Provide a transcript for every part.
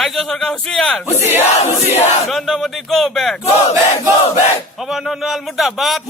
রাজ্য সরকার হুঁশিয়ার নরেন্দ্র মোদী গো ব্যাক সর্বনন্দাল মুর্দাবাদ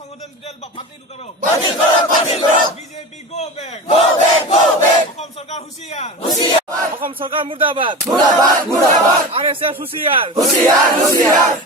সংগঠন বাতিল করো বিজেপি গো ব্যাক অসম সরকার হুঁশিয়ার অসম সরকার মুর্দাবাদ আরএসএস হুঁশিয়ার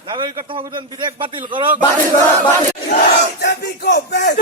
নাগরিকত্ব সংশোধন বিধেয়ক বাতিল করো BJP go back,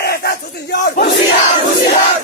RSS হুঁশিয়ার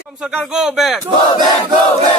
অসম সরকার গো ব্যাক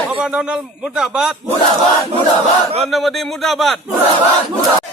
সর্বনন্দাল মুর্দাবাদ নরেন্দ্র মোদী মুর্দাবাদ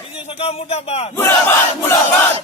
বিজেপি সরকার মুর্দাবাদ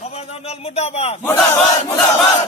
সর্বনন্দাল মুর্দাবাদ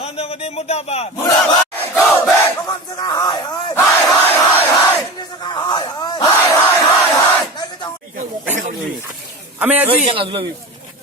নরেন্দ্র মোদী মুর্দাবাদ go back, অসম সরকার হাই কেন্দ্র সরকার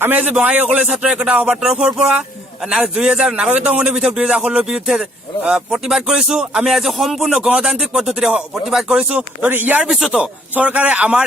আমি আজি বঙাইগাঁও কলেজ ছাত্ৰ একতা সভাৰ তৰফৰ পৰা 2000 নাগৰিকত্ব সংশোধনী বিধেয়ক 2016 বিৰুদ্ধে প্ৰতিবাদ কৰিছো। আমি আজি সম্পূৰ্ণ গণতান্ত্ৰিক পদ্ধতিৰে প্ৰতিবাদ কৰিছো। যদি ইয়াৰ পিছতো চৰকাৰে আমাৰ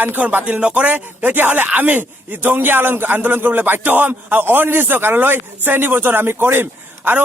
আইনখন বাতিল নকৰে তেতিয়াহ'লে আমি জংগী আন্দোলন কৰিবলৈ বাধ্য হ'ম আৰু অনিৰ্দিষ্ট কাললৈ শ্ৰেণী বৰ্জন আমি কৰিম। আৰু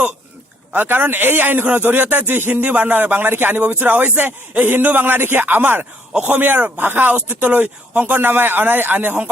কাৰণ এই আইনখনৰ জৰিয়তে যি হিন্দী বাংলাদেশী আনিব বিচৰা হৈছে এই হিন্দু বাংলাদেশী আমাৰ অসমীয়াৰ ভাষা অস্তিত্বলৈ সংকট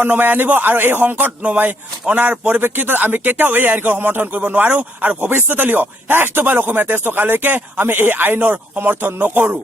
নমাই আনিব আৰু এই সংকট নমাই অনাৰ পৰিপ্ৰেক্ষিতত আমি কেতিয়াও এই আইনখন সমৰ্থন কৰিব নোৱাৰো আৰু ভৱিষ্যতলৈও শেষ টপাল অসমীয়া তেজ টকালৈকে আমি এই আইনৰ সমৰ্থন নকৰো।